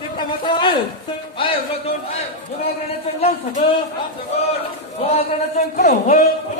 tiếp theo bố ba cái nó chân lăng sờ bơ bố ba cái nó chân khổ hơ bố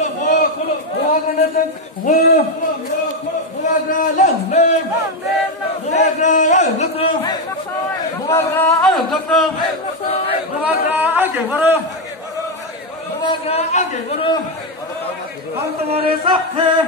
ba cái nó chân hơ bố ba cái lăng lên bố ba cái lăng lên bố ba cái lăng lên bố ba cái ăn gì vậy bố ba cái ăn gì vậy हम तुम्हारे साथ थे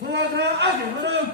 bố ba cái ăn gì vậy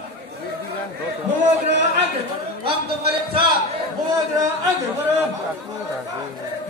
bố ba cái ăn gì हम तुम्हारे साथ bố ba cái ăn gì vậy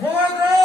bố ba cái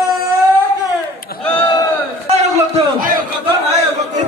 ayo dokter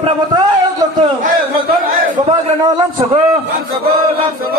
Pramoto ayo dokter bố ba cái nó lăn sờ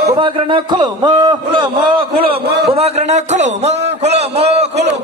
bố ba cái nó kholo mơ bố ba cái nó kholo mơ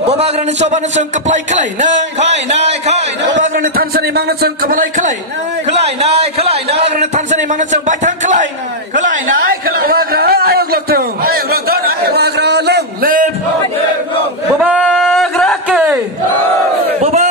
bố ba cái nó soba nó sưng cặp lại khai nai bố ba cái nó thanh sani mang nó sưng cặp lại khai nai bố ba cái nó thanh sani mang nó sưng bài thang khai nai bố ba cái ayo dokter bố ba cái lông lep bố ba cái bố ba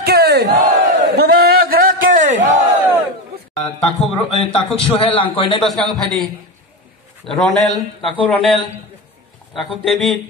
cái takuk Suhail ang koy nebas kang phadi Ronel takuk David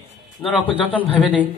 noro ko joton phadi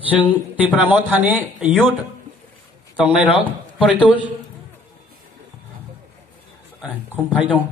sing tipramot thani youth tong nai rok poritus khum phai dong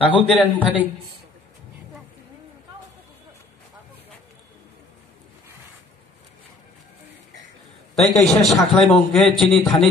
takuk diren phadi Tay kay siya saklay mong ke chini thani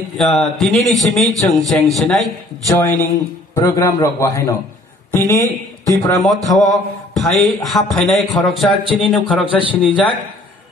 tini ni simi chung jeng sinai joining program rok wahino tini tipramot thawo phai ha phainai khoroksa chini nu khoroksa sinijak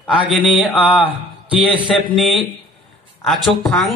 ageni TSF ni achuk phang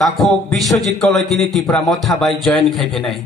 takuk Biswajit koloi tini tipramot thabai join khaiphenai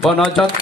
bono jot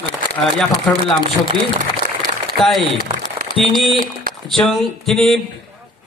ya pakhar lam shokdi tai tini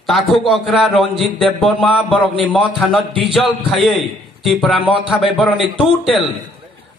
takuk okra Ranjit Debborma borokni mothanot dissolve khaye Tripura mothabai borokni total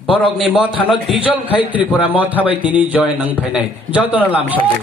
borokni mothanot dissolve khai Tripura mothabai tini join nang phainai jotona lam shokdi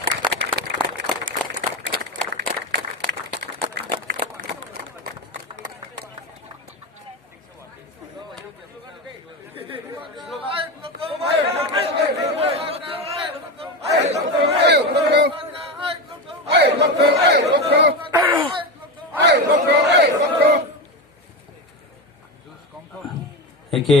Hake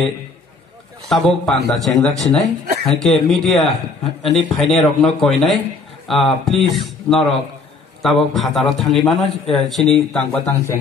tabok panda chengjak sinai hake media ani phaine rok no koinai please norok tabok phataro thangi mano chini tangba tang cheng